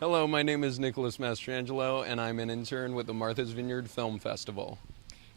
Hello, my name is Nicholas Mastrangelo, and I'm an intern with the Martha's Vineyard Film Festival.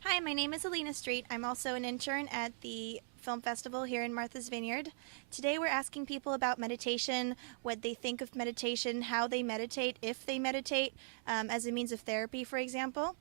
Hi, my name is Alina Street. I'm also an intern at the Film Festival here in Martha's Vineyard. Today we're asking people about meditation, what they think of meditation, how they meditate, if they meditate, as a means of therapy, for example.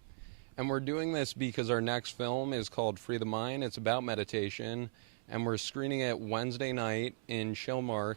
And we're doing this because our next film is called Free the Mind. It's about meditation, and we're screening it Wednesday night in Shillmark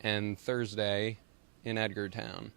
and Thursday in Edgartown.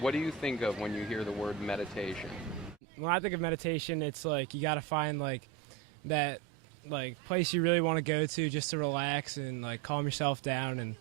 What do you think of when you hear the word meditation? When I think of meditation, it's like you got to find like that place you really want to go to just to relax and like calm yourself down, and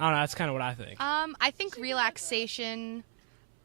I don't know, that's kind of what I think. I think relaxation,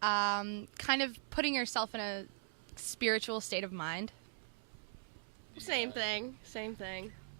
kind of putting yourself in a spiritual state of mind. Same thing.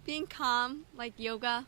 Being calm, like yoga,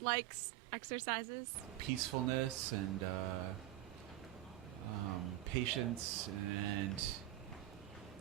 likes exercises. Peacefulness and patience and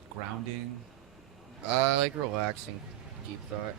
grounding. I like relaxing, deep thought.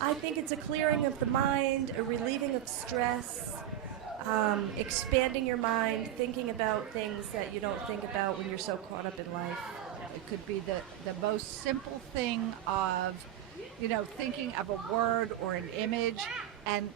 I think it's a clearing of the mind, a relieving of stress, expanding your mind, thinking about things that you don't think about when you're so caught up in life. It could be the most simple thing of, thinking of a word or an image and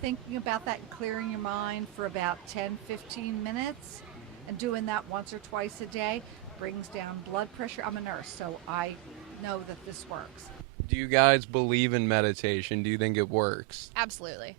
thinking about that and clearing your mind for about 10-15 minutes, and doing that once or twice a day brings down blood pressure. I'm a nurse, so I know that this works. Do you guys believe in meditation? Do you think it works? Absolutely.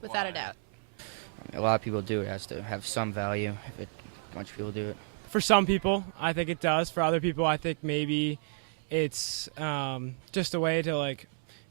Without a doubt. A lot of people do. It has to have some value if a bunch of people do it. For some people, I think it does. For other people, I think maybe it's just a way to like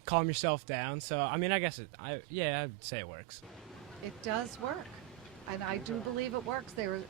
calm yourself down. So, I mean, I guess I'd say it works. It does work, and I do believe it works. There's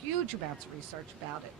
huge amounts of research about it,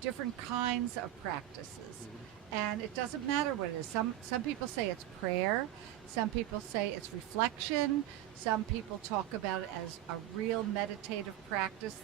different kinds of practices, and it doesn't matter what it is. Some people say it's prayer, some people say it's reflection, some people talk about it as a real meditative practice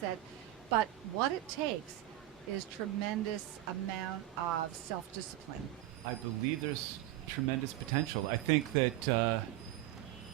but what it takes is tremendous amount of self-discipline. I believe there's tremendous potential. I think that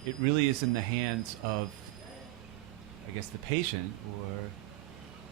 it really is in the hands of, I guess, the patient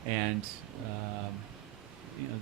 and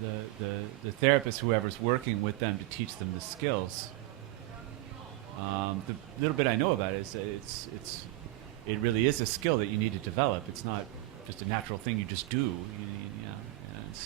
the therapist, whoever's working with them to teach them the skills. The little bit I know about it is that it really is a skill that you need to develop. It's not just a natural thing you just do.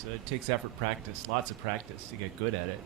It takes effort, practice, lots of practice to get good at it.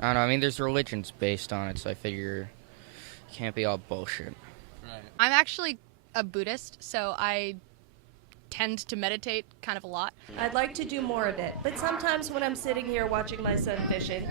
I don't know, I mean, there's religions based on it, so I figure it can't be all bullshit. Right. I'm actually a Buddhist, so I tend to meditate kind of a lot. I'd like to do more of it, but sometimes when I'm sitting here watching my son fishing,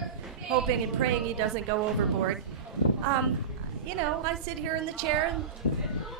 hoping and praying he doesn't go overboard, I sit here in the chair and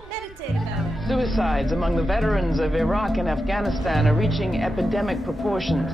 meditate about it. Suicides among the veterans of Iraq and Afghanistan are reaching epidemic proportions.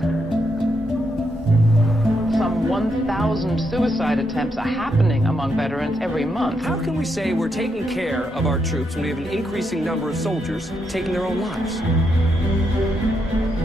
Some 1,000 suicide attempts are happening among veterans every month. How can we say we're taking care of our troops when we have an increasing number of soldiers taking their own lives?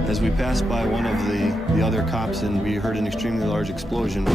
As we passed by one of the other cops and we heard an extremely large explosion.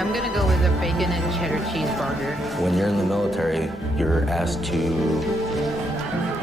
I'm gonna go with a bacon and cheddar cheeseburger. When you're in the military, you're asked to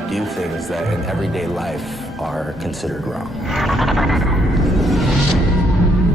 do things that in everyday life are considered wrong.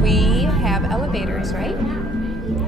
We have elevators, right?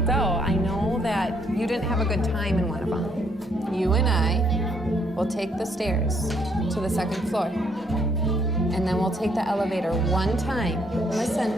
So I know that you didn't have a good time in one of them. You and I will take the stairs to the second floor. And then we'll take the elevator one time. Listen,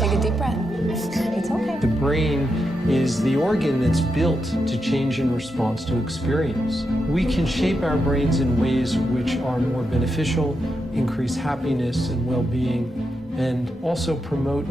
take a deep breath. It's okay. The brain is the organ that's built to change in response to experience. We can shape our brains in ways which are more beneficial, increase happiness and well-being, and also promote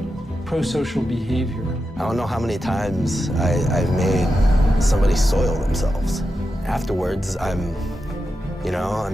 pro-social behavior. I don't know how many times I've made somebody soil themselves. Afterwards, I'm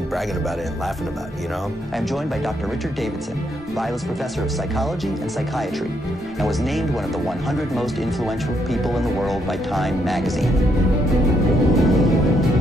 bragging about it and laughing about it, I'm joined by Dr. Richard Davidson, Vilas Professor of Psychology and Psychiatry, and was named one of the 100 most influential people in the world by Time magazine.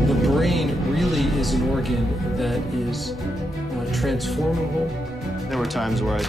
The brain really is an organ that is transformable. There were times where I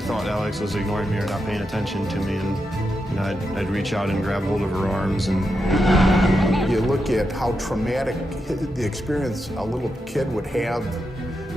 thought Alex was ignoring me or not paying attention to me, and You know, I'd reach out and grab hold of her arms, and you look at how traumatic the experience a little kid would have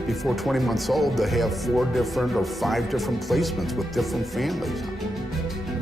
before 20 months old to have 4 different or 5 different placements with different families.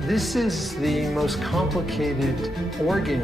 This is the most complicated organ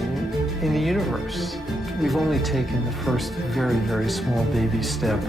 in the universe. We've only taken the first very, very small baby step.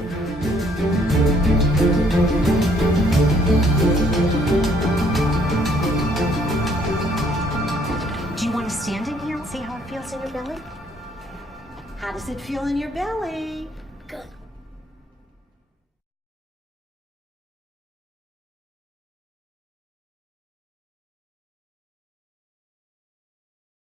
Do you want to stand in here and see how it feels in your belly? How does it feel in your belly? Good.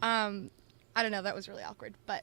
I don't know, that was really awkward, but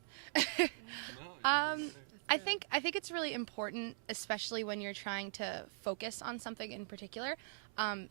I think it's really important, especially when you're trying to focus on something in particular.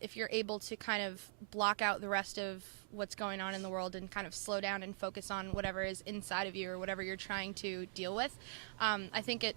If you're able to kind of block out the rest of what's going on in the world and kind of slow down and focus on whatever is inside of you or whatever you're trying to deal with, I think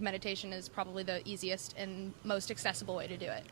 meditation is probably the easiest and most accessible way to do it.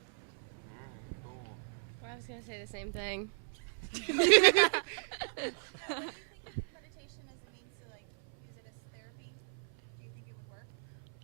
Well, I was going to say the same thing.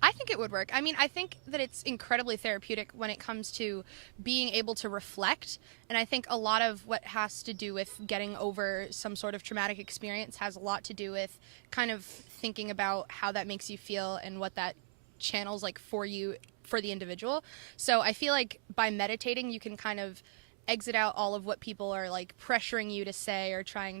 I think it would work. I mean, I think that it's incredibly therapeutic when it comes to being able to reflect. And I think a lot of what has to do with getting over some sort of traumatic experience has a lot to do with kind of thinking about how that makes you feel and what that channels like for you, for the individual. So I feel like by meditating, you can kind of exit out all of what people are like pressuring you to say or trying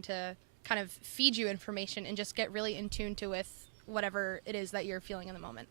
to kind of feed you information and just get really in tune to with whatever it is that you're feeling in the moment.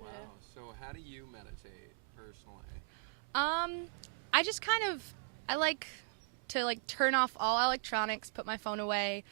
Wow. So how do you meditate personally? I just I like to turn off all electronics, put my phone away.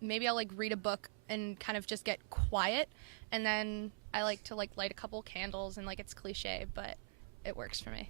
Maybe I'll read a book and kind of just get quiet. And then I like to light a couple candles, and it's cliche, but it works for me.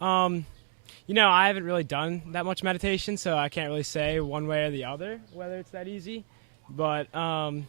I haven't really done that much meditation, so I can't really say one way or the other whether it's that easy. But I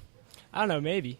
don't know, maybe.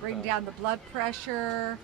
Bring down the blood pressure,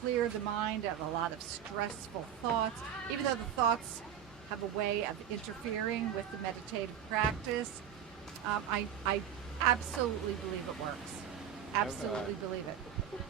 clear the mind of a lot of stressful thoughts. Even though the thoughts have a way of interfering with the meditative practice, I absolutely believe it works. Absolutely believe it.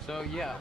So yeah,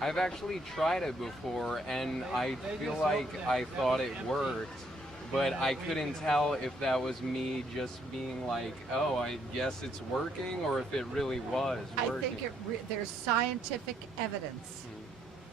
I've actually tried it before, and I feel like I thought it worked, but I couldn't tell if that was me just being oh, I guess it's working, or if it really was working. I think there's scientific evidence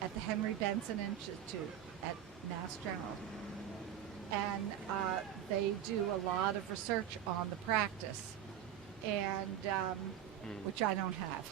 at the Henry Benson Institute at Mass General, and they do a lot of research on the practice, and which I don't have.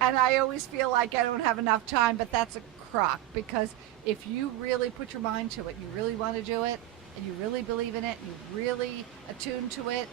And I always feel like I don't have enough time, but that's a crock, because if you really put your mind to it, you really want to do it, and you really believe in it, and you really attune to it,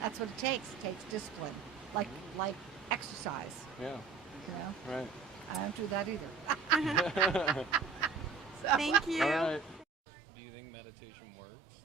that's what it takes. It takes discipline, like exercise. Yeah. You know? Right. I don't do that either. Thank you. All right. Do you think meditation works?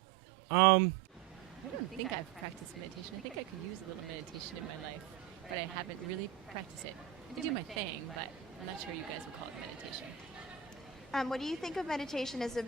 I don't think I've practiced meditation. I think I could use a little meditation in my life, but I haven't really practiced it. I do my thing, but I'm not sure you guys would call it meditation. What do you think of meditation as a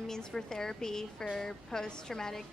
means for therapy for post-traumatic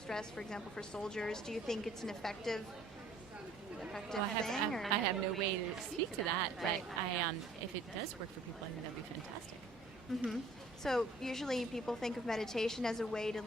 stress, for example, for soldiers? Do you think it's an effective Well, thing? I have no way to speak to that, but if it does work for people, I think that'd be fantastic. Mm-hmm. So usually people think of meditation as a way to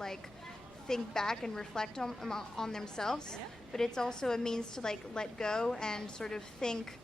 think back and reflect on themselves, but it's also a means to let go and sort of think,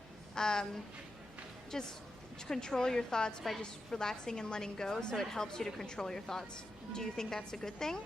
just control your thoughts by just relaxing and letting go, so it helps you to control your thoughts. Do you think that's a good thing?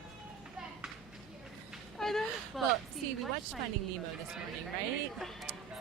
Well, see, we watched Finding Nemo this morning, right?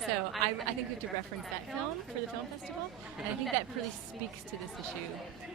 So I think we have to reference that film for the film festival, and I think that really speaks to this issue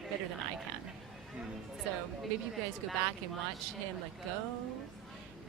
better than I can. So maybe you guys go back and watch him let go,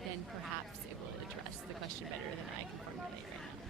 then perhaps it will address the question better than I can formulate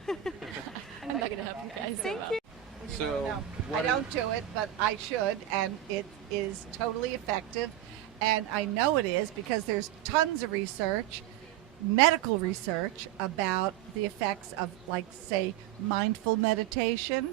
right now. I'm not going to help you guys. Thank you. So I don't do it, but I should, and it is totally effective. And I know it is because there's tons of research medical research about the effects of, like, say, mindful meditation,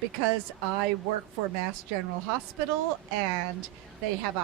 because I work for Mass General Hospital, and they have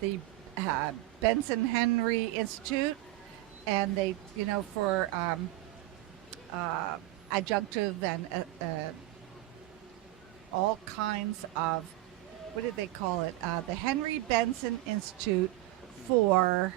the Benson Henry Institute, and they, for adjunctive and all kinds of, what did they call it? The Henry Benson Institute for,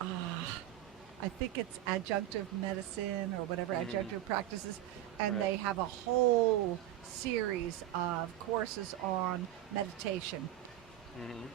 I think it's adjunctive medicine or whatever, adjunctive practices, and they have a whole series of courses on meditation,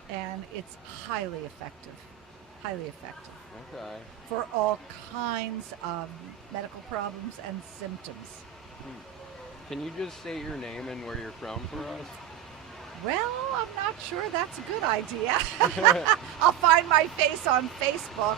and it's highly effective. Okay. For all kinds of medical problems and symptoms. Can you just state your name and where you're from for us? Well, I'm not sure that's a good idea. I'll find my face on Facebook.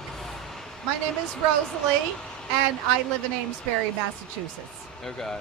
My name is Rosalie, and I live in Amesbury, Massachusetts. Okay.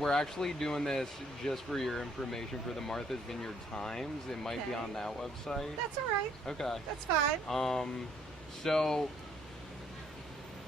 We're actually doing this just for your information for the Martha's Vineyard Times. It might be on that website. That's all right. Okay. That's fine. So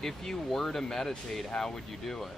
if you were to meditate, how would you do it?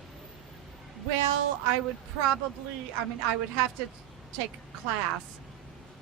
Well, I would I would have to take a class,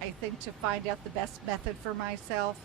I think, to find out the best method for myself.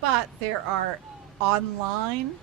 But there are online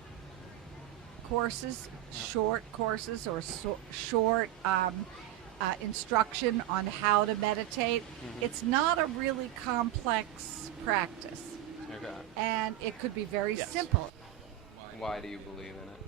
courses, short courses, or short instruction on how to meditate. It's not a really complex practice. Okay. And it could be very simple. Why do you believe in it?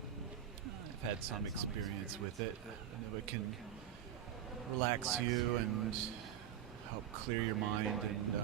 I've had some experience with it. I know it can relax you and help clear your mind. And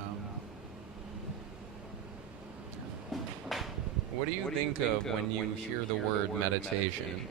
what do you think of when you hear the word meditation?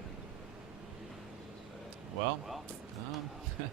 Well, yeah,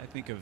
I think of.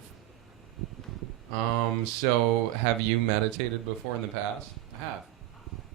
So have you meditated before in the past? I have.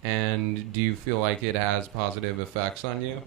And do you feel like it has positive effects on you?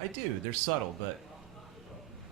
I do. They're subtle, but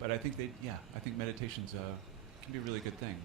I think I think meditation's can be a really good thing.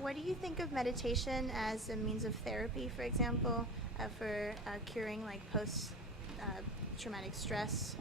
What do you think of meditation as a means of therapy, for example, for curing like post-traumatic stress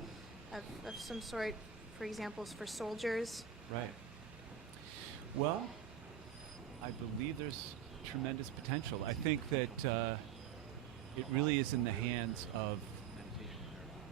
of some sort, for example, for soldiers? Right. Well, I believe there's tremendous potential. I think that it really is in the hands of,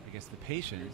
I guess, the patient,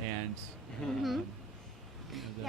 and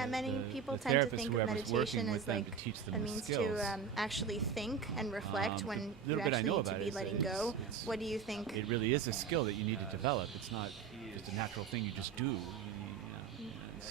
many people tend to think of meditation as like a means to actually think and reflect when you actually need to be letting go. What do you think? It really is a skill that you need to develop. It's not just a natural thing you just do.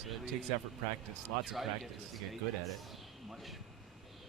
It takes effort, practice, lots of practice to get good at it. Much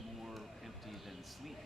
more empty than sleep,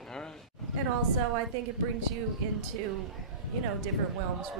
even. All right. And also, I think it brings you into, different realms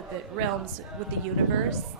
with the universe,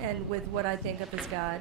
and with what I think of as God.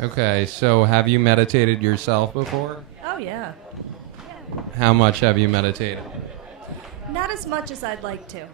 Okay, so have you meditated yourself before? Oh yeah. How much have you meditated? Not as much as I'd like to.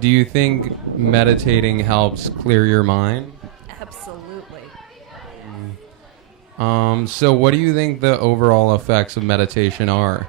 Do you think meditating helps clear your mind? Absolutely. So what do you think the overall effects of meditation are?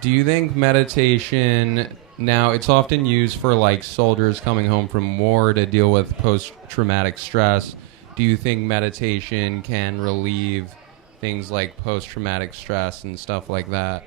Do you think meditation, now it's often used for like soldiers coming home from war to deal with post-traumatic stress. Do you think meditation can relieve things like post-traumatic stress and stuff like that?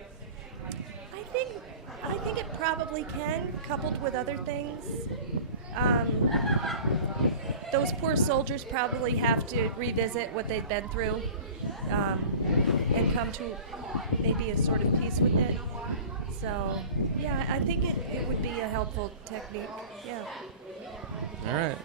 I think it probably can, coupled with other things. Those poor soldiers probably have to revisit what they've been through, and come to maybe a sort of peace with it. So, yeah, I think it would be a helpful technique. Yeah. All right.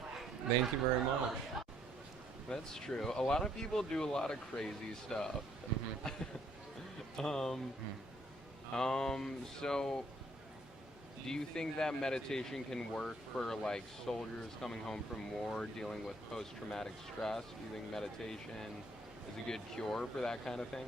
Thank you very much. That's true. A lot of people do a lot of crazy stuff. So do you think that meditation can work for like soldiers coming home from war dealing with post-traumatic stress? Do you think meditation is a good cure for that kind of thing?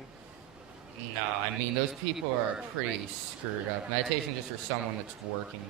No, I mean, those people are pretty screwed up. Meditation just for someone that's working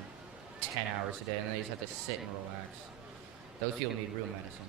10 hours a day and they just have to sit and relax. Those people need real medicine.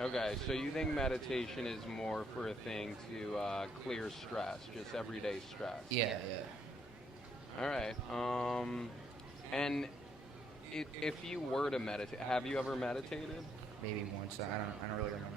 Okay, so you think meditation is more for a thing to clear stress, just everyday stress? Yeah. All right. And if you were to meditate, have you ever meditated? Maybe once. I don't really remember.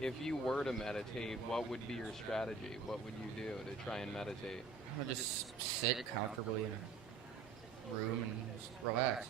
If you were to meditate, what would be your strategy? What would you do to try and meditate? I would just sit comfortably in a room and just relax.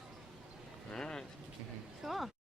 All right. Cool.